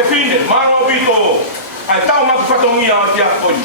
pe fine, maro bito. Ai tau ma fatongia o te akoni.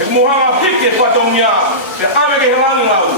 E muhanga pike fatongia, te ame ke helangi lau.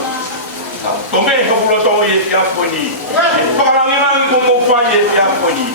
Tombe ko pulo to ye te akoni. E parangi rangi ko mo fa ye te akoni.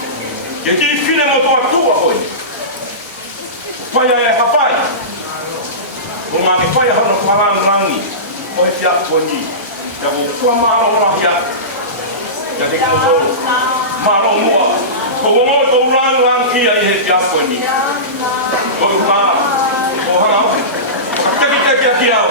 Ke ki fine mo to atua hoi. Faya e hapai. Mo ma ke faya hono parangi rangi o te akoni. Ya ko tua maro rahia. Ya te ko maro mua. Ko mo to lang kia i he te akoni. Ko ka o hanga. Te ki au.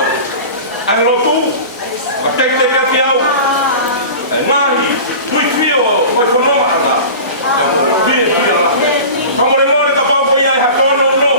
Ai rotu. Te ki au. Ai mahi. Tui fio o kono ana. Amore more ka pau ko ia ha kono no.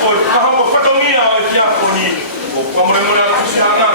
O ka ho fatongia o te akoni. O amore more a kusana.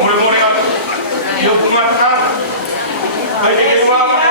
Amore more a yo kumata. Ai ke mama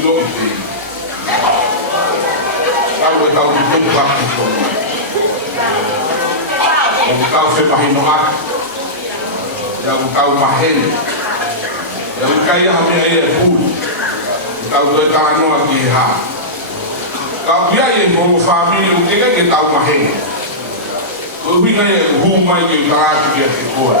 Winga e huma i ke taratu ke te koe.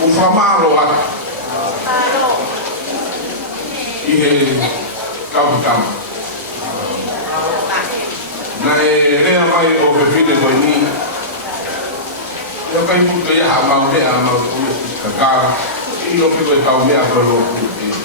O whamaro atu. I he kautama. Na e rea mai o ke whine koe ni. Eo kai puto ia ha mau rea mau ue kakara. I o ke koe kau mea koe lo puto.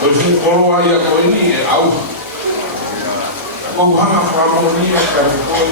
Koe fu koroa ia koe ni e au. Koe hanga whamonia ka me koe.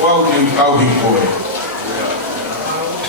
Wau ke kau hi koe.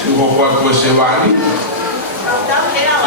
E hoko atu e se wani.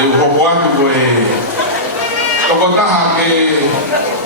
E hoko atu koe. Toko taha ke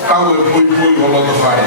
tau e pui pui o loto whae.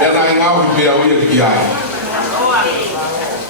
E na e ngau hi pia uia ki ai.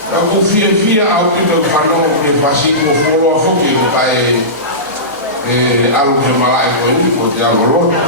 Ka ku fia au ki me whanau ke whasi ko wholoa whoki o kai alu he malai koe ni ko te alo loto.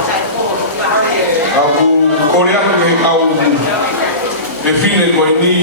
Ka ku kore atu ke kau me whine koe ni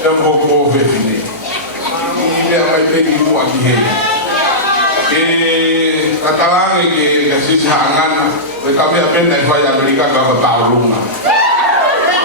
e mhoko o me whine. I mea mai peki mua ki hei. Ke katalange ke sisi haangana koe ka mea pena i whai Amerika ka tau runga.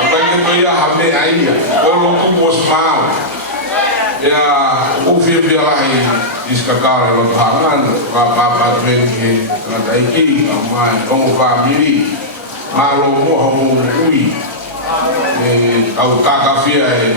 Kai ke toia ha mea ia, koe lo kupo smau. Ea ufia pia lahi iskakare lo haangana, ka papa tuen ke ngataiki, ka mai kongo whamiri, malo moha mo ui. Kau taka fia e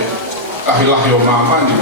kahilahi o mamani,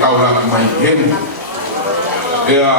kau laki mai heni. Ea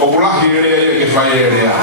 opulahi rea ia ke whai rea.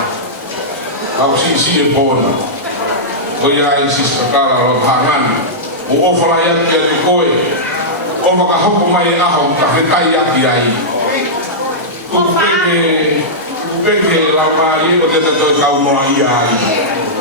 Kau si e pōna. Koe ai siskakara lo hangana. O ofala ia kia te koe. O whakahoko mai e aho ka whekai aki ai. Kupeke lau maari e ko te toi kau noa ia ai.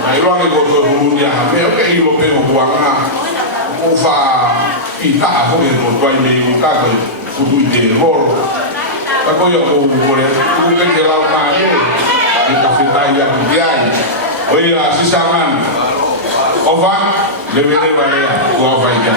Ai roange ko toi huruni aha me. Oke ilo pe o huanga. O wha pita ho e ko toi me i utako e kutu i te roro. Ka koe o kore. Kupeke lau maari e ka whekai aki ai. O ia sisangan. Ovan, lewe lea, kua vai kia.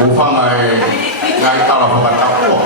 Ufangai ngai tala whakatapua.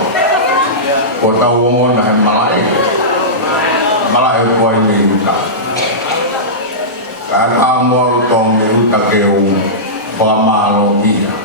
Ko tau omona he malai. Malai ko ai me uta. Ka tāmoa tong me uta ke o whakamalo ia.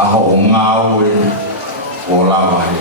Aho o ngāu e o lawa he.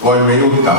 Ko ai me uta.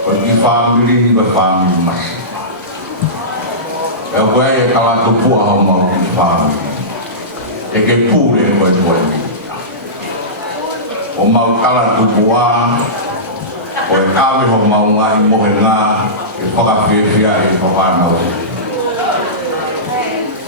Ko ki whamiri wa whamiri masi. E koe e kala tupua hau mau ki whāmi. E ke pūre e koe koe mi. O mau kala tupua, o e kawe ho mau ngahi mohe ngā, e whakawhiawhia e whawhanau.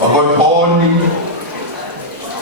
O koe pōni,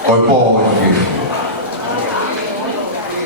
koe pō e whiawhia.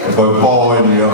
E koe pō e nio,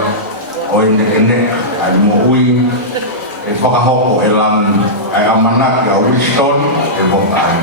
o e nekene, ai mo ui, e whakahoko e lang ai amanaki a Winston e Vokai.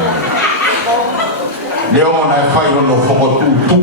Leo na e whai hono whakatūtū.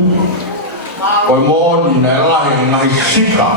Koe mooni na e lahe ngai sika.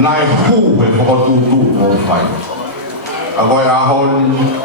Na e hū e whakatūtū o whai. A koe ahoni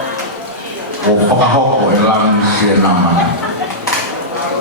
o whakahoko e lang si e namani.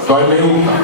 Toi me uta,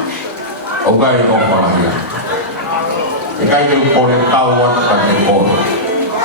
o kai e kōwharahia. E kai te upore tau atu ka te kōre.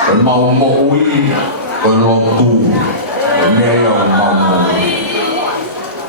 Koe mau mo ui, koe lotu, koe mea o mau mo ui.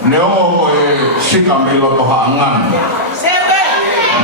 Neo koe sika me loto haangan.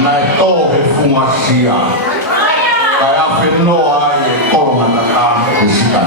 Na e tō he funga sia. Kai a whenua ai e koronga na tā e sika.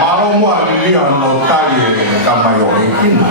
Maro mua ni lia no tai e kamai o e kina.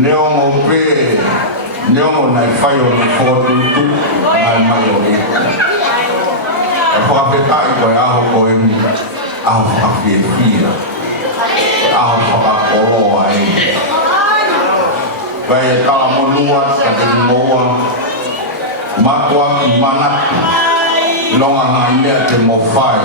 Neo mo pe, neo mo na e whai o ni whakatutu, ai mai o e kina. E whakapetai koe aho koe ni, aho whakawhiawhia, aho whakakoroa e. Vai e tala monua, ka te moa, matua ki manat longa ngai te mo fai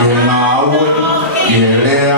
i ngā aue i lea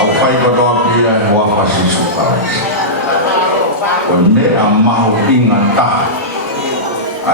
au fai kotoa pia e hoa pasi sukarai o mea maho inga ta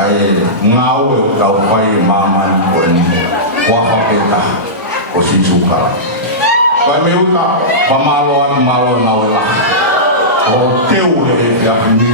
ai ngā aue tau fai mamani ko ni hoa whapeta o si sukarai kai me uta pamaloa malo na ola o teu e te apini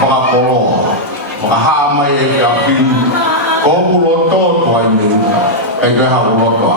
whakapoloa whakahama e te apini ko uloto to ai me uta kai te ha uloto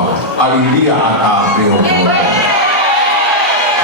aliria ata peo uloto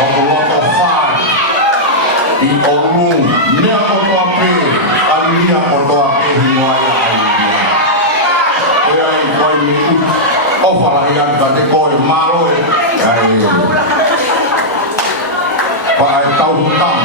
o uloto whai i olung mea kotoa pe aliria kotoa pe hinoa ia aliria koe ai koe me uta o whalahi ata te koe maroe ai pai tau tam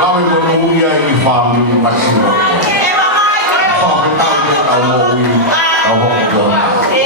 lawe ko nuia i family masino fa tau te tau moi tau ho ko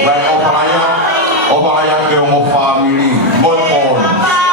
vai o palaya ke mo family bon on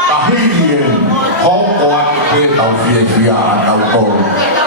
ta hien ho ko ate tau fia tau ko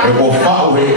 e ko fa o e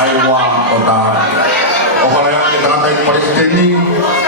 ai wa o ta o palaya ke trata i palestini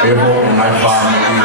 e ho nai family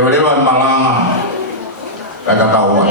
o lewa malanga kata tawa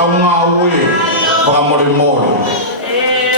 kau ngawe pakamore mole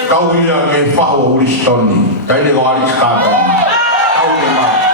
kau ia ke faho uristoni kai le wali skata kau le ma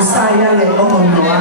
Saya le o no a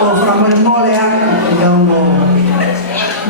o tamo no le a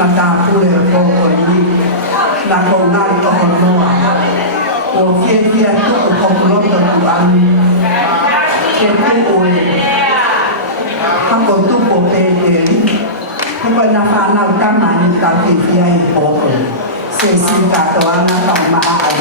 mata pule ko ko ni na ko na ko ko no o kia tu ko ko lo to an ke tu o ha ko tu ko pe te ha ko na fa na ka ma ni ka ki ai ko ko se sin ka to ana ta ma ai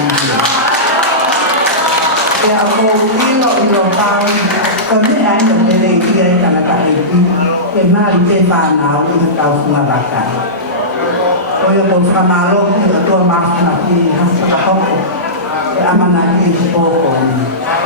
ya ko ni lo pa ko ni an de le ki ai ka na ka ni ke ma ri te pa na o ni ta fu na ba ka o yo ko fra ma lo ki to ma na ki ha sa ka ko ke amana ki ko ko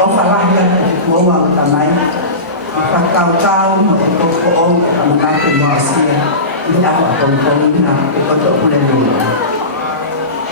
o fa la ya ko wa ta mai fa ka mo ko ko o amana ki mo asia ni a ko ko ni na ko to ko le ni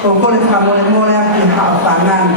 ko le fa mo le ki ha pa ngan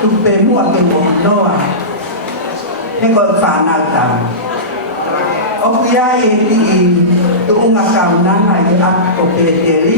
tu pe mua ke ko noa he ko fa na ta o kia e ti tu unga ka na na e a ko pe te ri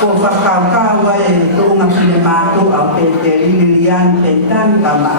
ko fa ka wa e tu unga ki ma tu a pe te ri lian pe tan ka ma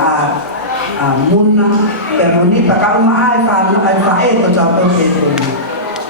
a munna pero ni pa ka ma ai fa e ko ta pe te ri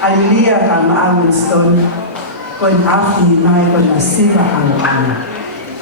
ai lia ka ma a Winston ko in afi mai ko na siva ang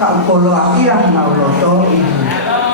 ka ko lo akia na lo to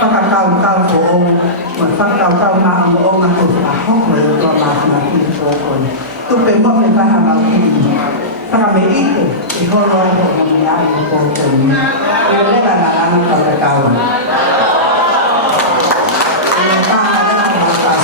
pakakau ko mo pakakau ma ang o nga ko pa ho mo to ma na ki ko ko tu pe mo me pa ha ma ki para me ite e ho lo ho mo ya ko ko ni e le ba na na ka ka ka wa e pa na na na ka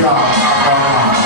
Yeah.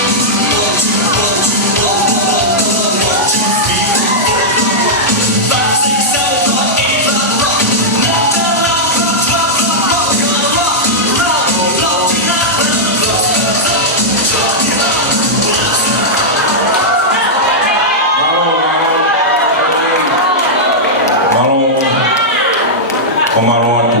Komaro atu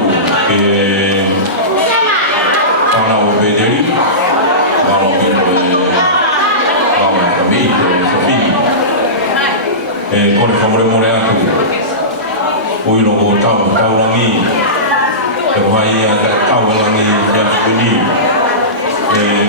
ke kana o bederi malo bino mama kami Sofi kone famore more atu uino o tau langi e vai a tau langi ya kuni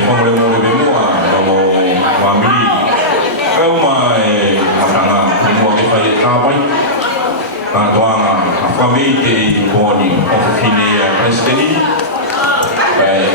famore more be mua no mami kau mai amanga mo ke fai tabai na doanga a famite i boni o fine a presteni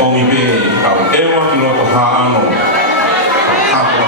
o mi be kau ewa ki no to haano ha ko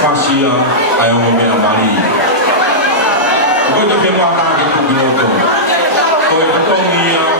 Fasia, ayaw mo may amali. Ito yung mga kakit ko binoto.